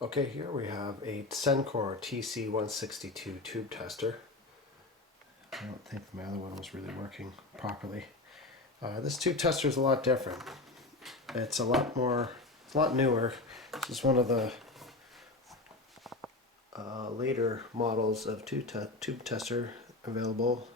Okay, here we have a Sencore TC162 tube tester. I don't think my other one was really working properly. This tube tester is a lot different. It's a lot newer. This is one of the later models of tube tester available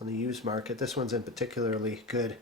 on the used market. This one's in particularly good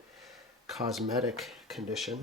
cosmetic condition.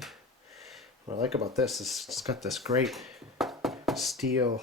What I like about this is it's got this great steel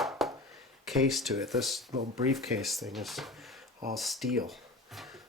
case to it. This little briefcase thing is all steel.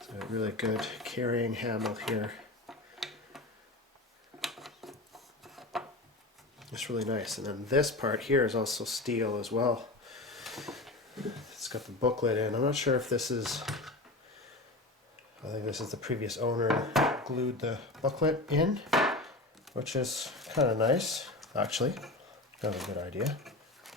So a really good carrying handle here. It's really nice. And then this part here is also steel as well. It's got the booklet in. I'm not sure if this is, I think this is the previous owner glued the booklet in, which is kind of nice, actually. That was a good idea.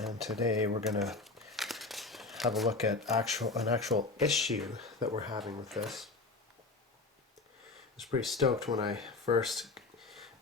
And today we're going to have a look at an actual issue that we're having with this. I was pretty stoked when I first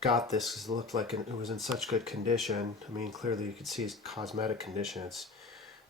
got this because it looked like it was in such good condition. I mean, clearly you could see it's cosmetic condition. It's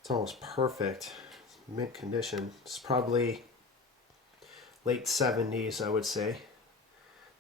almost perfect. It's mint condition. It's probably late 70s, I would say,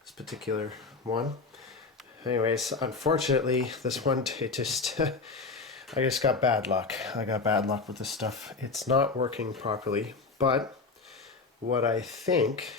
this particular one. Anyways, unfortunately, this one, it just I just got bad luck. I got bad luck with this stuff. It's not working properly, but what I think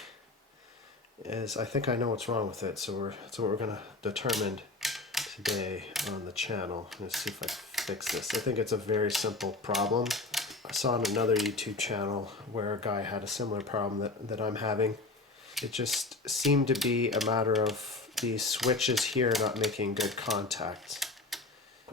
is, I think I know what's wrong with it, so that's what we're going to determine today on the channel. Let's see if I fix this. I think it's a very simple problem. I saw on another YouTube channel where a guy had a similar problem that I'm having. It just seemed to be a matter of these switches here not making good contact.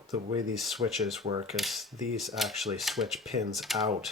The way these switches work is these actually switch pins out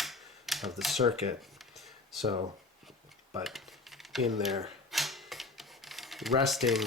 of the circuit. So, but in their resting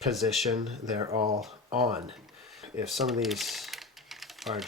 position, they're all on. If some of these are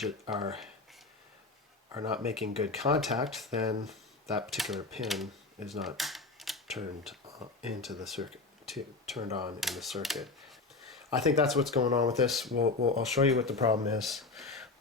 not making good contact, then that particular pin is not turned into the circuit, turned on in the circuit. I think that's what's going on with this. I'll show you what the problem is.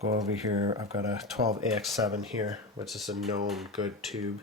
Go over here. I've got a 12AX7 here, which is a known good tube.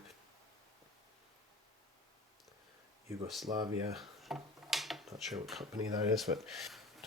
Yugoslavia. Not sure what company that is, but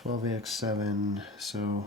12AX7. So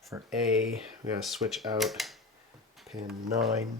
for A, we gotta switch out pin 9.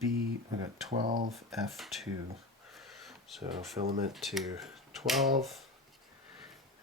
B, we got 12F2. So filament to 12.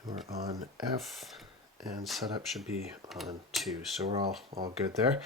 We're on F, and setup should be on 2. So we're all good there.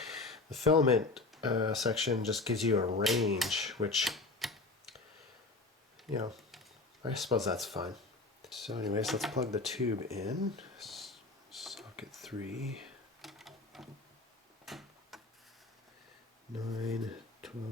The filament section just gives you a range, which, you know, I suppose that's fine. So anyways, let's plug the tube in. Socket 3. 9, 12,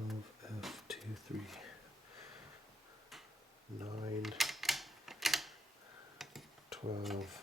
F2, 3. 9, 12,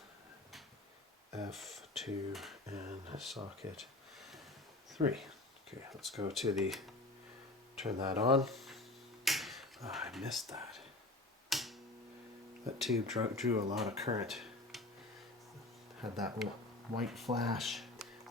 F2, and socket 3. Okay, let's go to turn that on. Oh, I missed that. That tube drew a lot of current. Had that white flash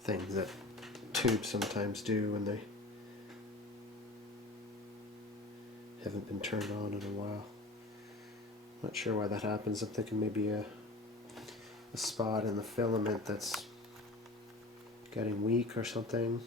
thing that tubes sometimes do when they haven't been turned on in a while. Not sure why that happens. I'm thinking maybe a spot in the filament that's getting weak or something.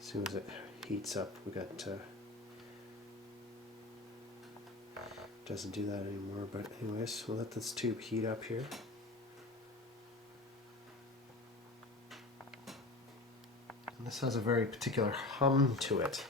As soon as it heats up, we got doesn't do that anymore. But anyways, we'll let this tube heat up here. And this has a very particular hum to it.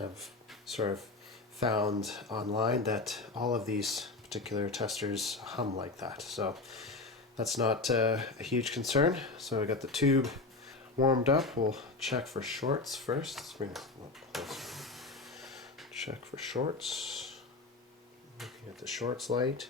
I've sort of found online that all of these particular testers hum like that, so that's not a huge concern. So we got the tube warmed up. We'll check for shorts first. Let's bring it a little closer. Check for shorts. Looking at the shorts light.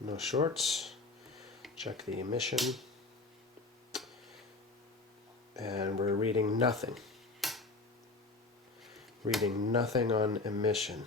No shorts. Check the emission. And we're reading nothing. reading nothing on emission.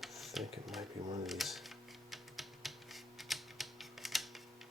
I think it might be one of these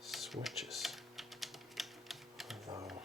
switches. Although,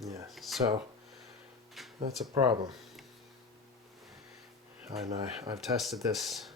yeah, so that's a problem. And I've tested this.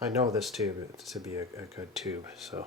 I know this tube to be a good tube, so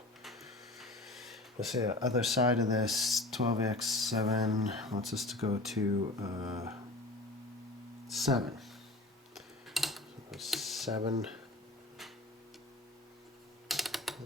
let's see the other side of this 12x7 wants us to go to 7. So 7.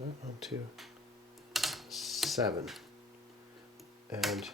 On to 7, and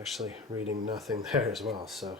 actually reading nothing there as well. So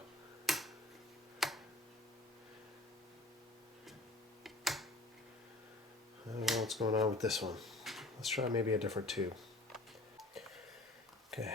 I don't know what's going on with this one. Let's try maybe a different tube. Okay,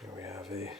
here we have a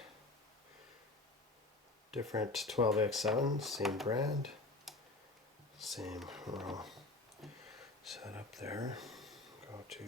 different 12x7, same brand, same row set up there. Go to,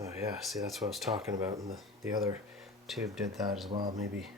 oh yeah, see, that's what I was talking about, and the other tube did that as well. Maybe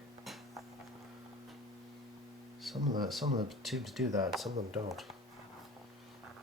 some of the tubes do that, some of them don't.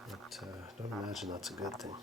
But I don't imagine that's a good thing.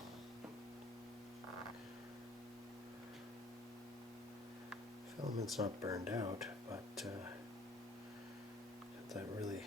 Filament's not burned out, but got that really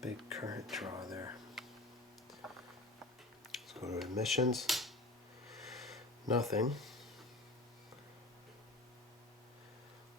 big current draw there. Let's go to emissions. Nothing.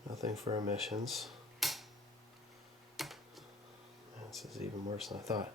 Nothing for emissions. This is even worse than I thought.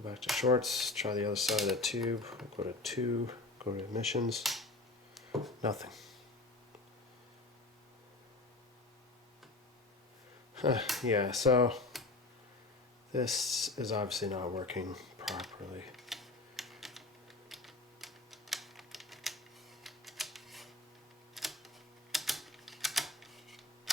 Go back to shorts, try the other side of the tube, go to 2, go to emissions, nothing. Yeah, so this is obviously not working properly.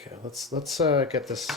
Okay, let's get this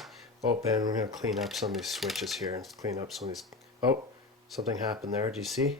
open. We're going to clean up some of these switches here and clean up some of these. Oh, something happened there. Do you see?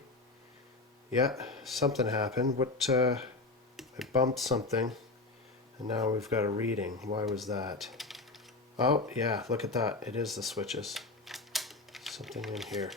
Yeah, something happened. What? I bumped something, and now we've got a reading. Why was that? Oh, yeah, look at that. It is the switches. Something in here.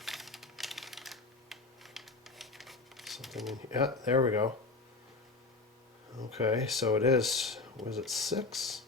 Something in here. Yeah, there we go. Okay, so it is. Was it 6?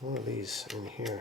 One of these in here.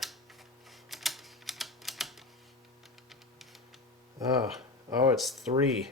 Oh, it's 3.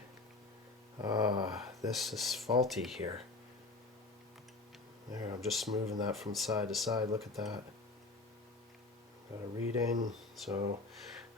This is faulty here. There, I'm just moving that from side to side. Look at that. Got a reading. So,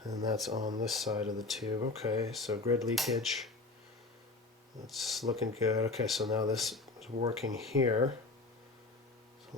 and that's on this side of the tube. Okay, so grid leakage. That's looking good. Okay, so now this is working here.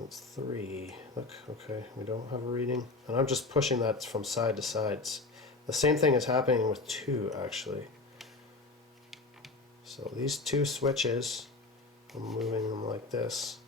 It's 3. Look, okay, we don't have a reading. And I'm just pushing that from side to sides. The same thing is happening with 2, actually. So these 2 switches, I'm moving them like this.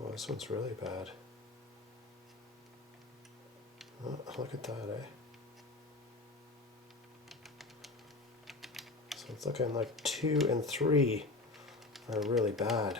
Oh, this one's really bad. Oh, look at that, eh? So it's looking like 2 and 3 are really bad.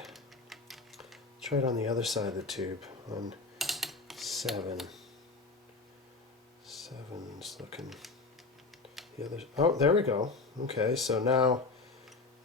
Try it on the other side of the tube, on 7. 7's looking the other. Oh, there we go. Okay, so now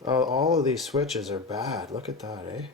all of these switches are bad. Look at that, eh?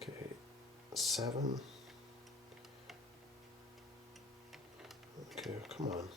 Okay, 7. Okay, come on.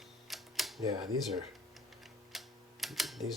Yeah, these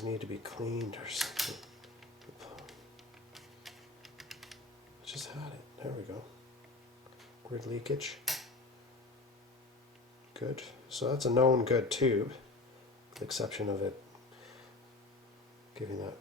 need to be cleaned or something. Just had it. There we go. Grid leakage. Good. So that's a known good tube, with the exception of it giving that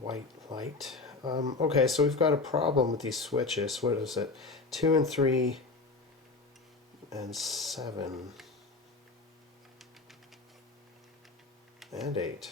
white light. Okay, so we've got a problem with these switches. What is it? 2 and 3 and 7 and 8.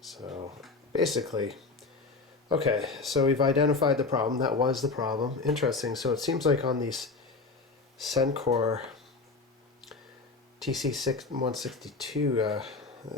So basically, okay, so we've identified the problem. That was the problem. Interesting. So it seems like on these Sencore TC162,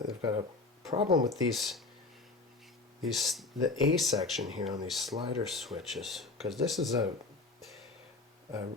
they've got a problem with the A section here on these slider switches, because this is a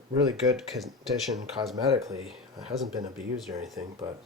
really good condition cosmetically. It hasn't been abused or anything, but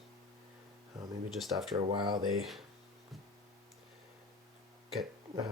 maybe just after a while they get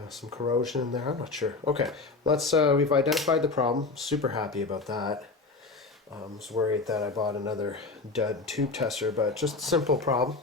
some corrosion in there. I'm not sure. Okay, we've identified the problem. Super happy about that. I was worried that I bought another dud tube tester, but just a simple problem.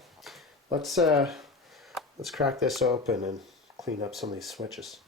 Let's crack this open and clean up some of these switches.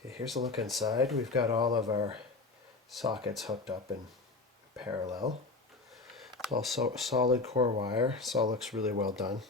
Okay, here's a look inside. We've got all of our sockets hooked up in parallel. It's all solid core wire, so it looks really well done.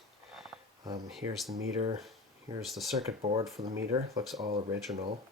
Here's the meter. Here's the circuit board for the meter. Looks all original.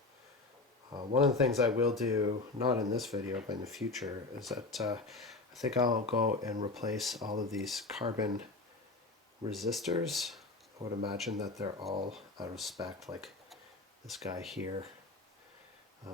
One of the things I will do, not in this video, but in the future, is that I think I'll go and replace all of these carbon resistors. I would imagine that they're all out of spec, like this guy here.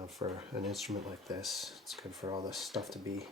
For an instrument like this, it's good for all this stuff to be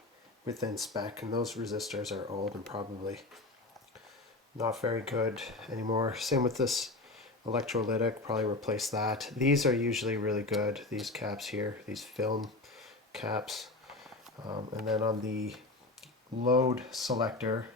within spec, and those resistors are old and probably not very good anymore. Same with this electrolytic, probably replace that. These are usually really good, these caps here, these film caps. And then on the load selector,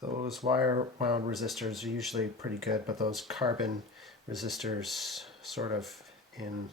those wire wound resistors are usually pretty good, but those carbon resistors sort of in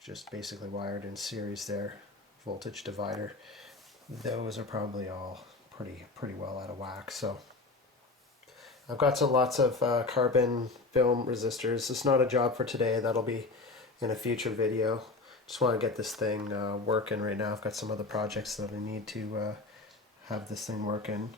just basically wired in series there, voltage divider, those are probably all pretty well out of whack. So I've got lots of carbon film resistors. It's not a job for today, that'll be in a future video. Just want to get this thing working right now. I've got some other projects that I need to have this thing working.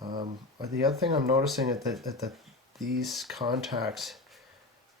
The other thing I'm noticing is that these contacts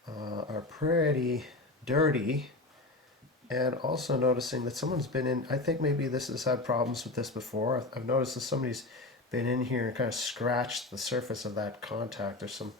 are pretty dirty. And also noticing that someone's been in, I think maybe this has had problems with this before. I've noticed that somebody's been in here and kind of scratched the surface of that contact. There's some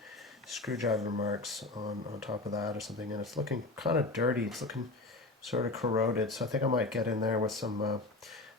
screwdriver marks on top of that or something, and it's looking kind of dirty. It's looking sort of corroded. So I think I might get in there with some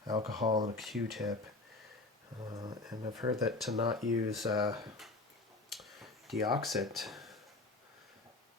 alcohol and a Q-tip. And I've heard that to not use deoxit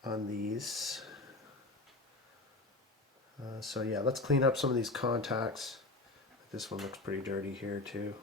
on these. So yeah, let's clean up some of these contacts. This one looks pretty dirty here too.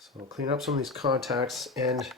So we'll clean up some of these contacts, and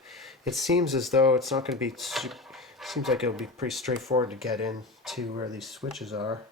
it seems as though it's not going to be, seems like it'll be pretty straightforward to get into where these switches are.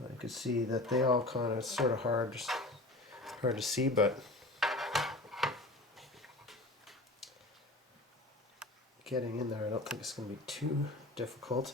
You can see that they all kind of sort of hard to see, but getting in there I don't think it's going to be too difficult.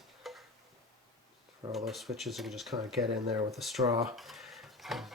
For all those switches, you can just kind of get in there with a straw.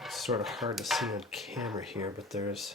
It's sort of hard to see on camera here, but there's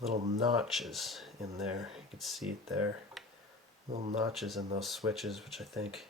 little notches in there. You can see it there. Little notches in those switches, which I think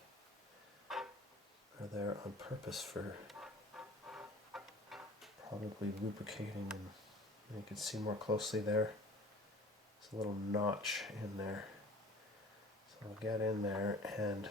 are there on purpose for probably lubricating, and you can see more closely there. There's a little notch in there. So I'll get in there and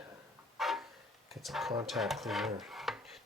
get some contact cleaner.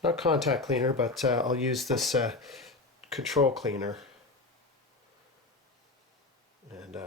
Not contact cleaner, but I'll use this control cleaner and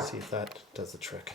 see if that does the trick.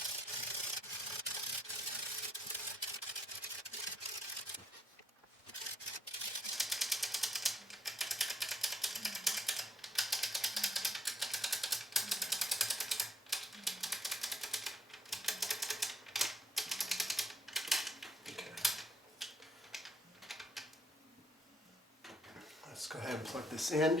plug this in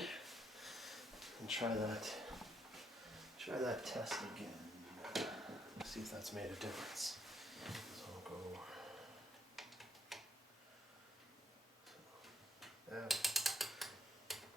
and try that test again. See if that's made a difference. So I'll go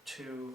F2,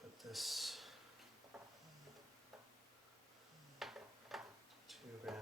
put this tube in.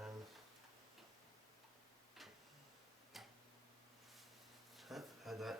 Had that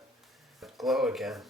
glow again.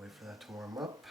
Wait for that to warm up.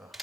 Oh. Okay,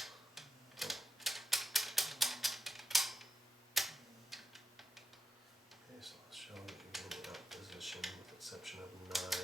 so I'll show you in that position with the exception of 9.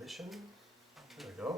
Emission. There we go.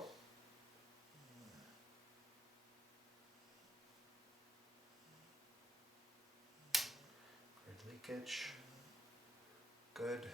Leakage, good.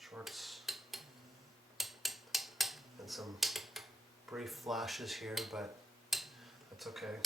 Shorts, and some brief flashes here, but that's okay.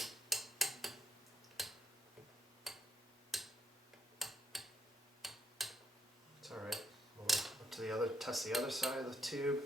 It's all right. We'll up to the other, test the other side of the tube.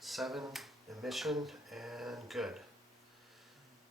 7 emission and good.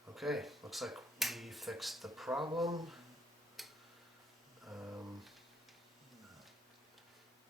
Okay, looks like we fixed the problem.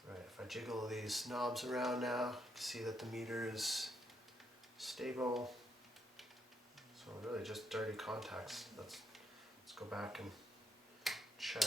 Right, if I jiggle these knobs around now, you can see that the meter is stable. So really just dirty contacts. Let's go back and check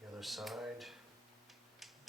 the other side.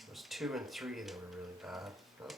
There's 2 and 3 that were really bad. Oh.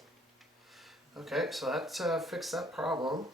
Okay, so that fixed that problem.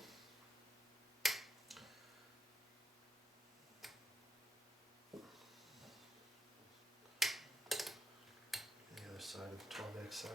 Side of 12x7,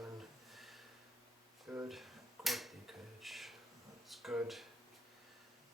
good, great leakage, that's good.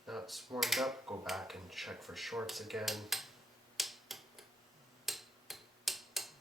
Now it's warmed up, go back and check for shorts again.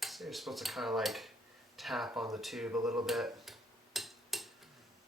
So you're supposed to kind of like tap on the tube a little bit,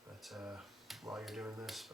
but while you're doing this,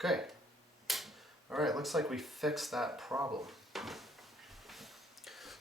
okay. Alright, looks like we fixed that problem.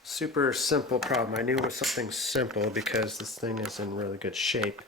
Super simple problem. I knew it was something simple because this thing is in really good shape.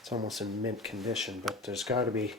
It's almost in mint condition, but there's got to be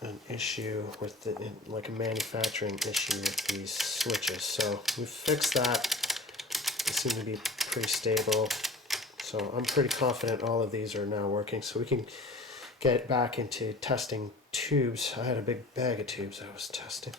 an issue with the, like a manufacturing issue with these switches. So we fixed that. They seem to be pretty stable. So I'm pretty confident all of these are now working. So we can get back into testing tubes. I had a big bag of tubes I was testing.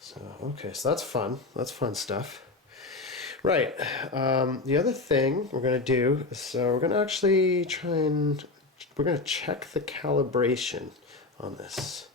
So okay, so that's fun. That's fun stuff. Right. The other thing we're going to do is we're going to actually we're going to check the calibration on this,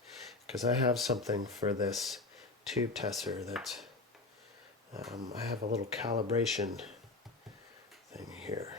because I have something for this tube tester that I have a little calibration thing here.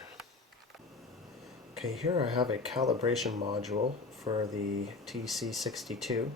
Okay, here I have a calibration module for the TC62.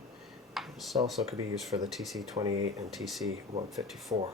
This also could be used for the TC28 and TC154.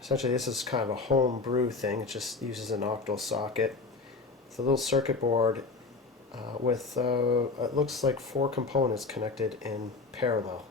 Essentially this is kind of a home brew thing. It just uses an octal socket. It's a little circuit board with it looks like 4 components connected in parallel.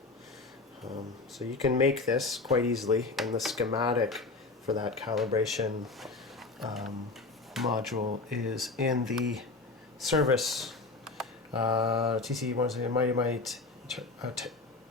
So you can make this quite easily, and the schematic for that calibration module is in the service TC162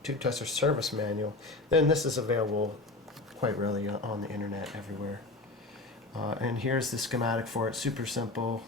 tube tester service manual. Then this is available quite readily on the internet everywhere. And here's the schematic for it. Super simple.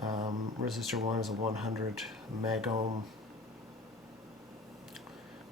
Resistor 1 is a 100 megohm,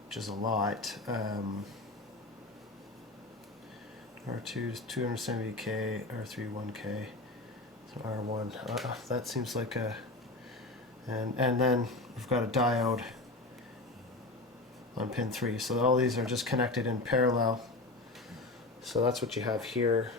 which is a lot. R2 is 270k, R3 1k, so R1. That seems like a, and then we've got a diode on pin 3. So all these are just connected in parallel. So that's what you have here.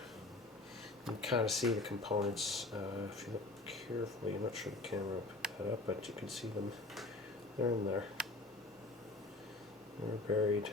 You can kind of see the components if you look carefully. I'm not sure the camera will pick that up, but you can see them. They're in there. They're buried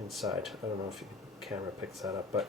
inside. I don't know if the camera picks that up, but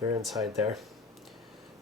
they're inside there.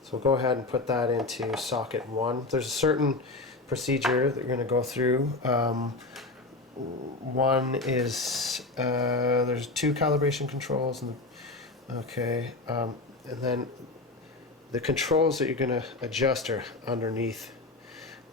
So we'll go ahead and put that into socket 1. There's a certain procedure that we're going to go through. One is there's 2 calibration controls, and and then the controls that you're going to adjust are underneath.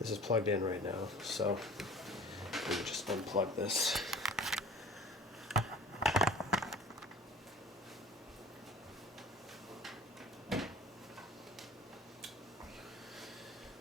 This is plugged in right now, so let me just unplug this.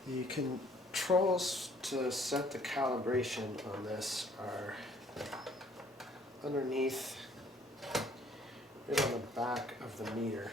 The controls to set the calibration on this are underneath, right on the back of the meter.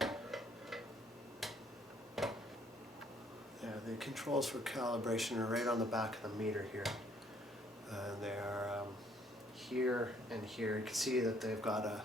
Yeah, the controls for calibration are right on the back of the meter here. And they are here and here. You can see that they've got a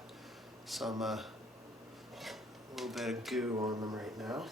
little bit of goo on them right now.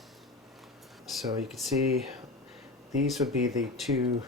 So you can see these would be the 2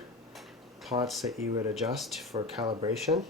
pots that you would adjust for calibration.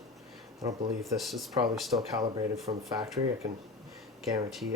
I don't believe this is probably still calibrated from the factory. I can guarantee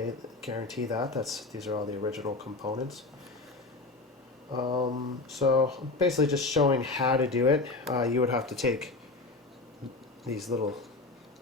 that. These are all the original components. So basically just showing how to do it. You would have to take these little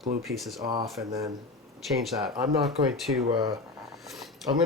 glue pieces off and then change that. I'm going to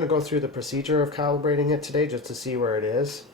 go through the procedure of calibrating it today just to see where it is,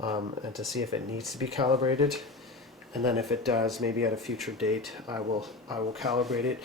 and to see if it needs to be calibrated, and then if it does, maybe at a future date I will calibrate it.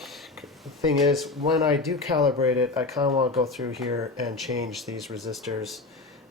The thing is, when I do calibrate it, I kind of want to go through here and change these resistors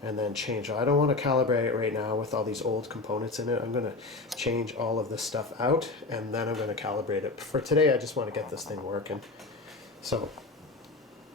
and then change. I don't want to calibrate it right now with all these old components in it. I'm going to change all of this stuff out and then I'm going to calibrate it. For today I just want to get this thing working. So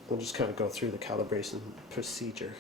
we'll just kind of go through the calibration procedure.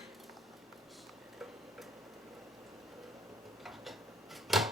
Alright,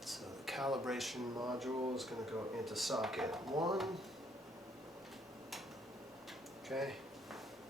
so the calibration module is going to go into socket 1. Okay.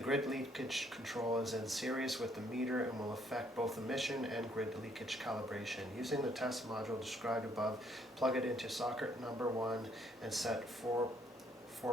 Grid leakage control is in series with the meter and will affect both emission and grid leakage calibration. Using the test module described above, plug it into socket number 1 and set 4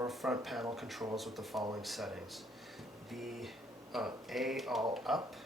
front panel controls with the following settings. A all up,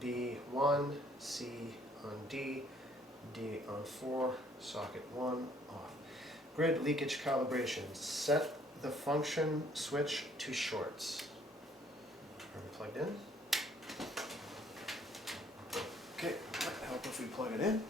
B 1, C on D, D on 4, socket 1 off. Grid leakage calibration. Set the function switch to shorts. Are we plugged in? Okay, might help if we plug it in. That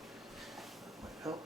might help.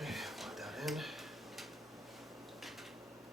Okay, plug that in.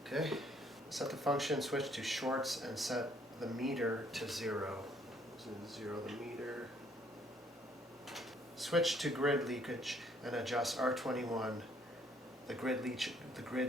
Okay, set the function switch to shorts and set the meter to 0. So 0 the meter. Switch to grid leakage and adjust R21. The grid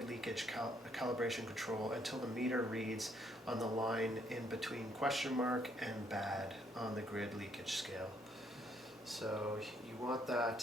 leakage calibration control until the meter reads on the line in between question mark and bad on the grid leakage scale. So you want to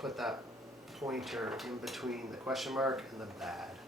put that pointer in between the question mark and the bad.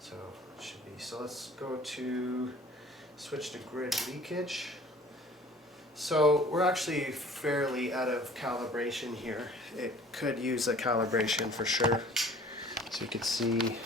So it should be. So let's go to switch to grid leakage. So we're actually fairly out of calibration here. It could use a calibration for sure. So you can see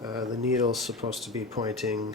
the needle's supposed to be pointing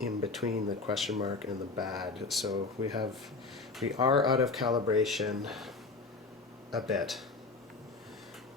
in between the question mark and the bad. So we are out of calibration a bit.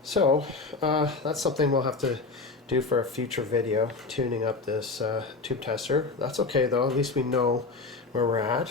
So that's something we'll have to do for a future video, tuning up this tube tester. That's okay though, at least we know where we're at.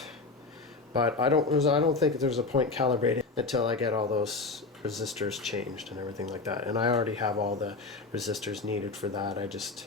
But I don't think there's a point calibrating until I get all those resistors changed and everything like that. And I already have all the resistors needed for that. I just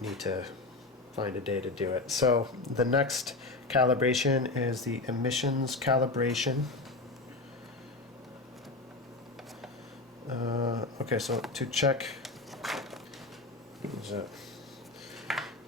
need to find a day to do it. So the next calibration is the emissions calibration. Okay, so to check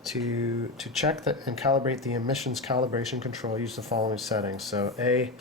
to check and calibrate the emissions calibration control, use the following settings. So A,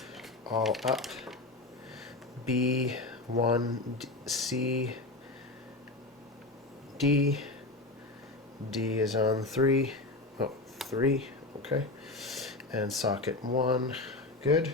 all up, B, 1, C, D, D is on 3, 3, okay, and socket 1, good.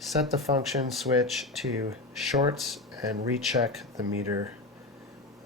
set the function switch to shorts and recheck the meter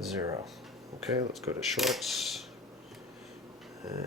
0. Okay, let's go to shorts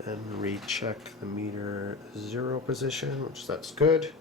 and recheck the meter 0 position, which that's good.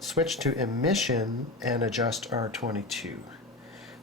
Switch to emission and adjust R22.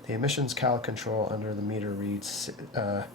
The emissions cal control under the meter reads the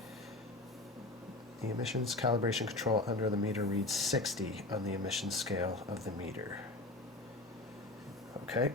emissions calibration control under the meter reads 60 on the emissions scale of the meter. Okay,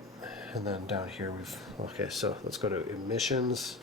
and then down here okay, so let's go to emissions.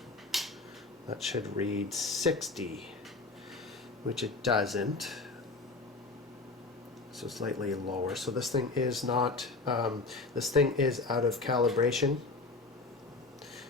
That should read 60, which it doesn't. So slightly lower. So this thing is not, this thing is out of calibration.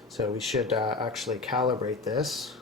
So we should actually calibrate this.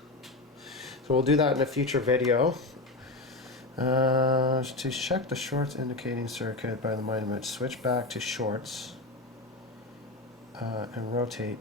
So we'll do that in a future video. To check the shorts indicating circuit by the alignment, switch back to shorts and rotate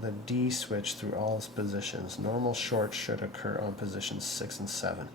the D switch through all its positions. Normal shorts should occur on positions 6 and 7.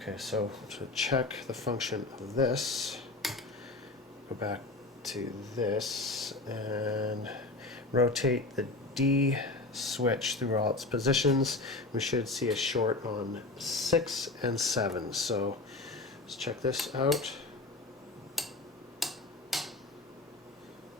Okay, so to check the function of this, go back to this and rotate the D switch through all its positions. We should see a short on 6 and 7. So let's check this out.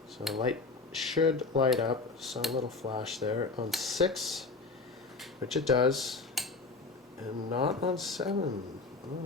So the light should light up. Saw a little flash there on 6, which it does, and not on 7.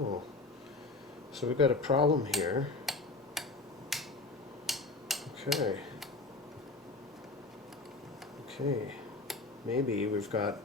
Oh, so we've got a problem here. Okay. Okay. Maybe we've got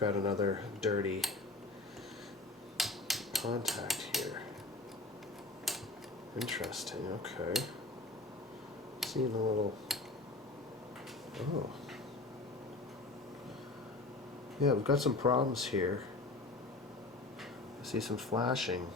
another dirty contact here. Interesting. Okay. Seeing a little. Oh. Yeah, we've got some problems here. I see some flashing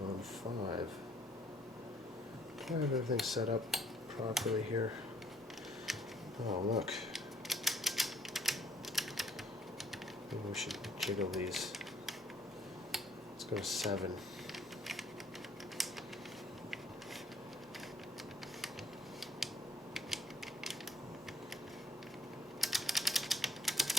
on 5. Do I have everything set up properly here? Oh, look. Maybe we should jiggle these. Let's go to 7.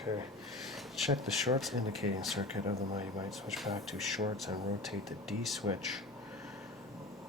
Okay. Check the shorts indicating circuit of the mighty might. Switch back to shorts and rotate the D switch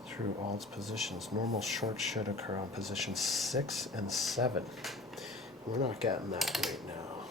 through all its positions. Normal shorts should occur on positions 6 and 7. We're not getting that right now.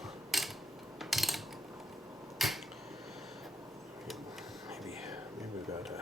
Maybe we gotta.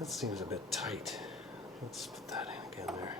That seems a bit tight. Let's put that in again there.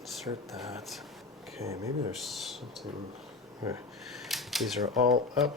Insert that. Okay, maybe there's something. Here. These are all up.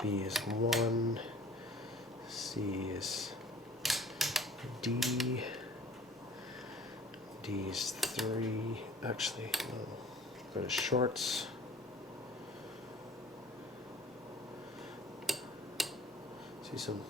B is 1. C is D. D is 3. Actually, no. Go to shorts. See some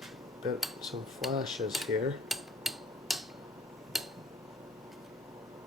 flashes here.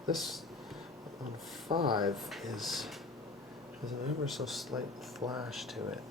This on 5 has an ever so slight flash to it.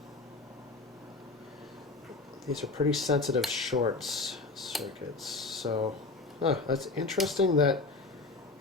These are pretty sensitive shorts circuits. So, that's interesting that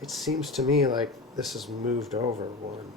it seems to me like this has moved over one.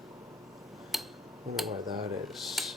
I wonder why that is.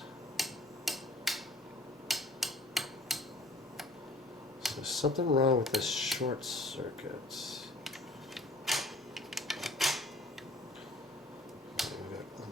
So there's something wrong with this short circuit.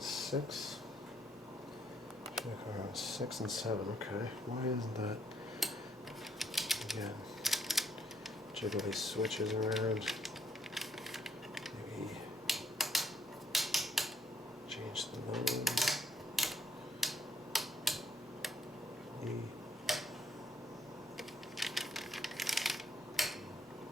6. Check around 6 and 7. Okay, why isn't that? Again, jiggle these switches around. Maybe change the mode.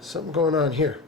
Something going on here.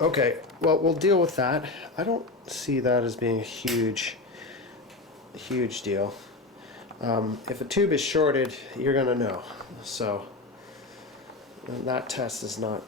Okay, well, we'll deal with that. I don't see that as being a huge deal. If a tube is shorted, you're gonna know. So that test is not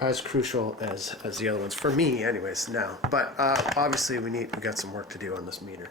as crucial as the other ones for me, anyways. Now, but obviously we got some work to do on this meter.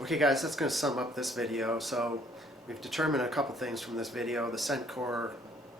Okay, guys, that's going to sum up this video. So we've determined a couple things from this video. The Sencore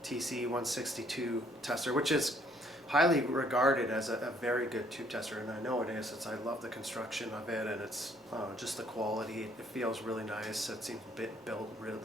TC162 tester, which is highly regarded as a very good tube tester, and I know it is. I love the construction of it, and it's just the quality. It feels really nice. It seems the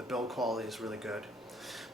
build quality is really good.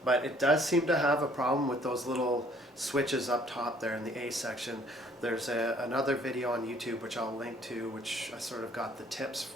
But it does seem to have a problem with those little switches up top there in the A section. There's another video on YouTube which I'll link to, which I sort of got the tips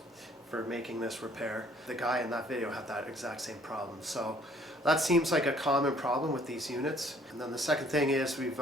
for making this repair. The guy in that video had that exact same problem. So that seems like a common problem with these units. And then the second thing is we've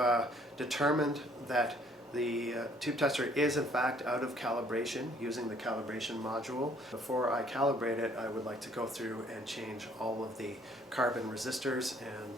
determined that the tube tester is in fact out of calibration using the calibration module. Before I calibrate it, I would like to go through and change all of the carbon resistors and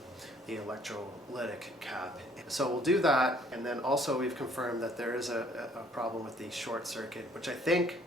the electrolytic cap. So we'll do that, and then also we've confirmed that there is a problem with the short circuit, which I think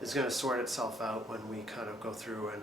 is going to sort itself out when we kind of go through and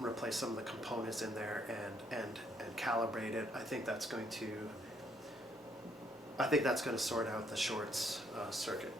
replace some of the components in there and calibrate it. I think that's going to sort out the shorts circuit.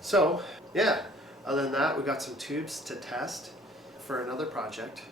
So yeah, other than that, we got some tubes to test for another project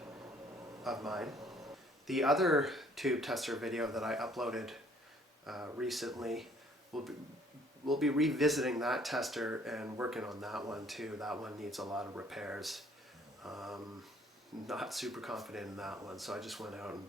of mine. The other tube tester video that I uploaded recently, we'll be revisiting that tester and working on that one too. That one needs a lot of repairs. Not super confident in that one, so I just went out and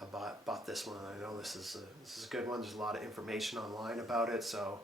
I bought this one. I know this is a good one. There's a lot of information online about it, so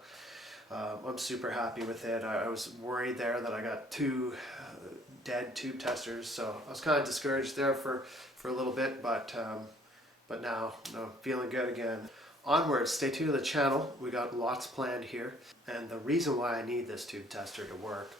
I'm super happy with it. I was worried there that I got two dead tube testers, so I was kind of discouraged there for a little bit, but now feeling good again. Onwards, stay tuned to the channel. We got lots planned here, and the reason why I need this tube tester to work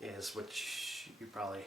is, which you probably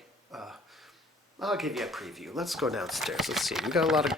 I'll give you a preview. Let's go downstairs. Let's see. We got a lot of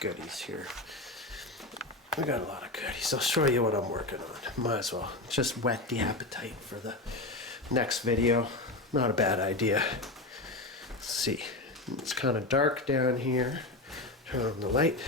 goodies here. We got a lot of goodies. I'll show you what I'm working on. Might as well just whet the appetite for the next video. Not a bad idea. Let's see. It's kind of dark down here. Turn on the light.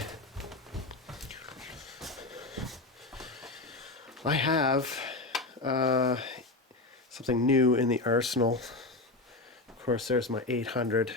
I have something new in the arsenal. Of course, there's my 800.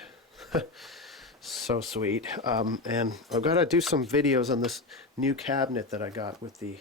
So sweet. And I've got to do some videos on this new cabinet that I got with the,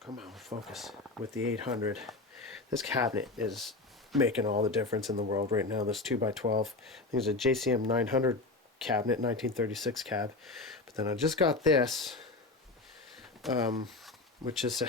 come on, focus, with the 800. This cabinet is making all the difference in the world right now. This 2x12, I think it's a JCM 900 cabinet, 1936 cab. But then I just got this, which is a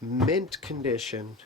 mint condition,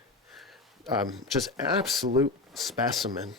just absolute specimen.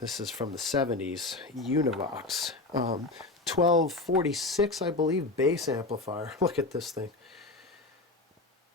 This is from the 70s, Univox, 1246, I believe, bass amplifier. Look at this thing.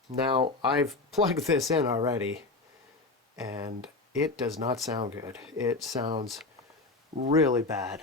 Now, I've plugged this in already, and it does not sound good. It sounds really bad.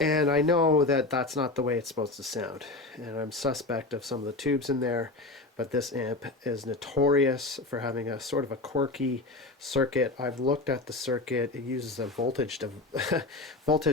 And I know that that's not the way it's supposed to sound, and I'm suspect of some of the tubes in there, but this amp is notorious for having a sort of a quirky circuit. I've looked at the circuit. It uses a voltage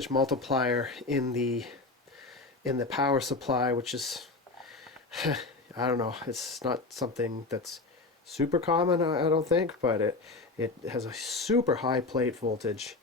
multiplier in the power supply, which is I don't know, it's not something that's super common, I don't think, but it has a super high plate voltage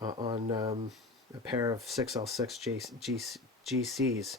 on a pair of 6L6 GCs,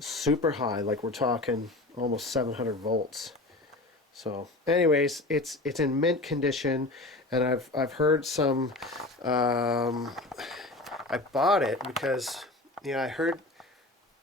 super high, like we're talking almost 700 volts. So anyways, it's in mint condition, and I've heard some, I bought it because, you know, I heard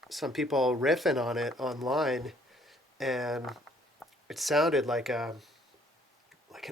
some people riffing on it online, and it sounded like an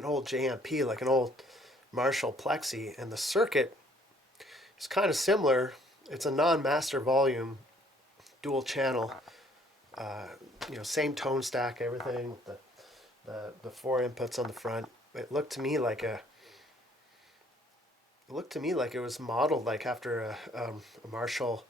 old JMP, like an old Marshall Plexi, and the circuit is kind of similar. It's a non-master volume, dual channel, you know, same tone stack, everything. The four inputs on the front. It looked to me like it was modeled like after a Marshall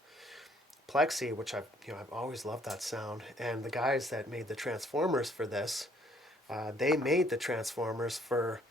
plexi, which I've always loved that sound. And the guys that made the transformers for this, they made the transformers for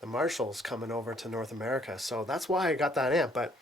the Marshalls coming over to North America. So that's why I got that amp. But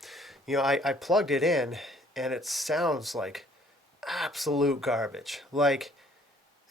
I plugged it in, and it sounds like absolute garbage. Like,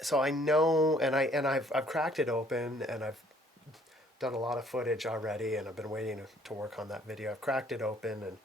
so I know, and I've cracked it open, and I've done a lot of footage already, and I've been waiting to work on that video. I've cracked it open, and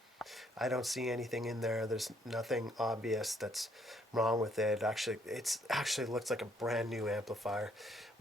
I don't see anything in there. There's nothing obvious that's wrong with it. It actually looks like a brand new amplifier.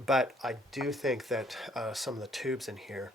But I do think that some of the tubes in here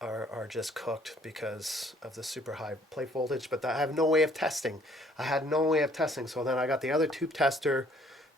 are just cooked because of the super high plate voltage. But I have no way of testing. I had no way of testing. So then I got the other tube tester,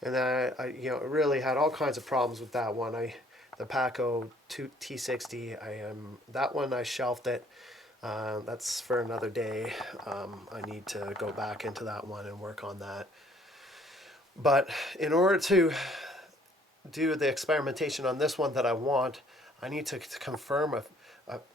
and then I really had all kinds of problems with that one. The Paco T60, that one I shelved it. That's for another day. I need to go back into that one and work on that. But in order to do the experimentation on this one that I want, I need to confirm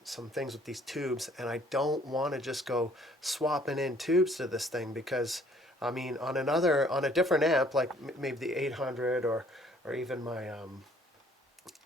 some things with these tubes, and I don't want to just go swapping in tubes to this thing, because I mean on a different amp, like maybe the 800 or even my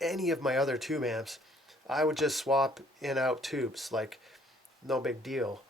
any of my other tube amps, I would just swap in out tubes, like no big deal.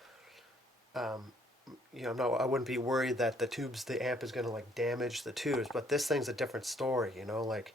No, I wouldn't be worried that the amp is going to like damage the tubes. But this thing's a different story, like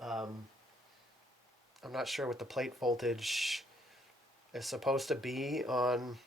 I'm not sure what the plate voltage is supposed to be on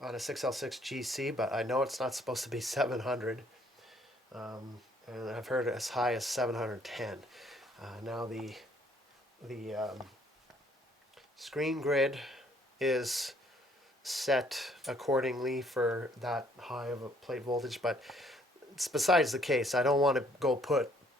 a 6L6 GC, but I know it's not supposed to be 700, and I've heard as high as 710. Now the screen grid is set accordingly for that high of a plate voltage, but it's besides the case. I don't want to go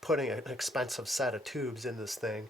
putting an expensive set of tubes in this thing.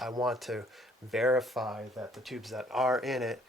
I want to verify that the tubes that are in it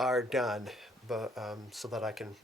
are done, but so that I can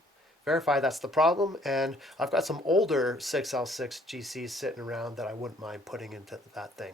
verify that's the problem. And I've got some older 6L6 GCs sitting around that I wouldn't mind putting into that thing.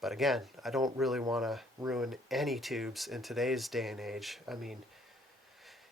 But again, I don't really want to ruin any tubes in today's day and age. I mean,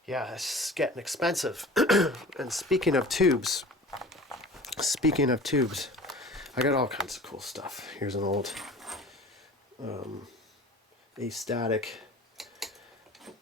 yeah, it's getting expensive. And speaking of tubes, I got all kinds of cool stuff. Here's an old astatic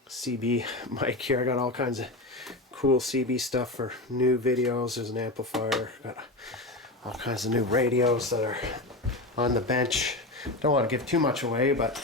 CB mic here. I got all kinds of cool CB stuff for new videos. There's an amplifier. Got all kinds of new radios that are on the bench. Don't want to give too much away, but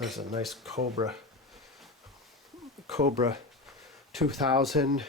there's a nice Cobra 2000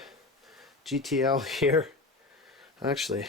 GTL here. Actually,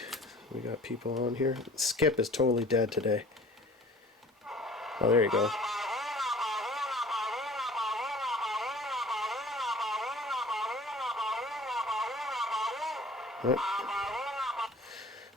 we got people on here. Skip is totally dead today. Oh, there you go. Oh,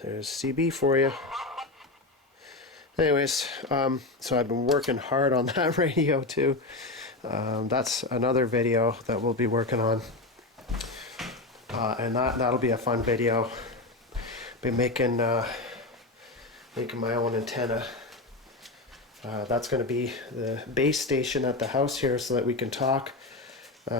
there's CB for you. Anyways, so I've been working hard on that radio too. That's another video that we'll be working on, and that'll be a fun video. Be making my own antenna. That's going to be the base station at the house here, so that we can talk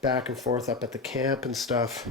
back and forth up at the camp and stuff.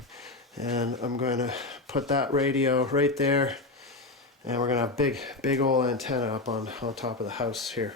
And I'm going to put that radio right there, and we're going to have big old antenna up on top of the house here.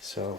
So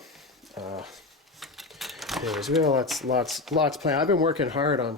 anyways, we have lots planned. I've been working hard on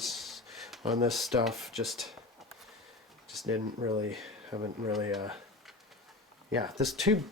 this stuff. Just haven't really yeah, this tube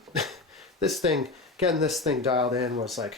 this thing, getting this thing dialed in was like,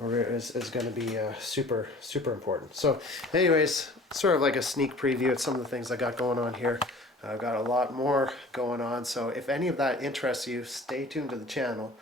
is going to be super important. So anyways, sort of like a sneak preview at some of the things I got going on here. I've got a lot more going on, so if any of that interests you, stay tuned to the channel.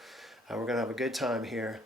We're gonna have a good time here,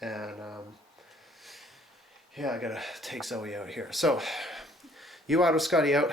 and yeah, I gotta take Zoe out here. So UOttawaScotty out.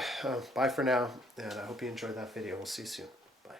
Bye for now, and I hope you enjoyed that video. We'll see you soon. Bye.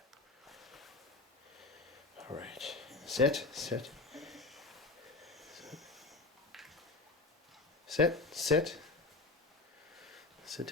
All right, sit. Sit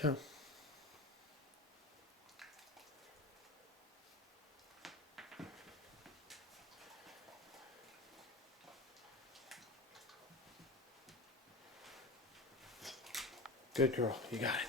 down. Good girl, you got it.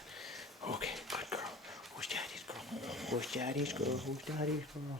Okay, good girl. Who's daddy's girl? Who's daddy's girl? Who's daddy's girl?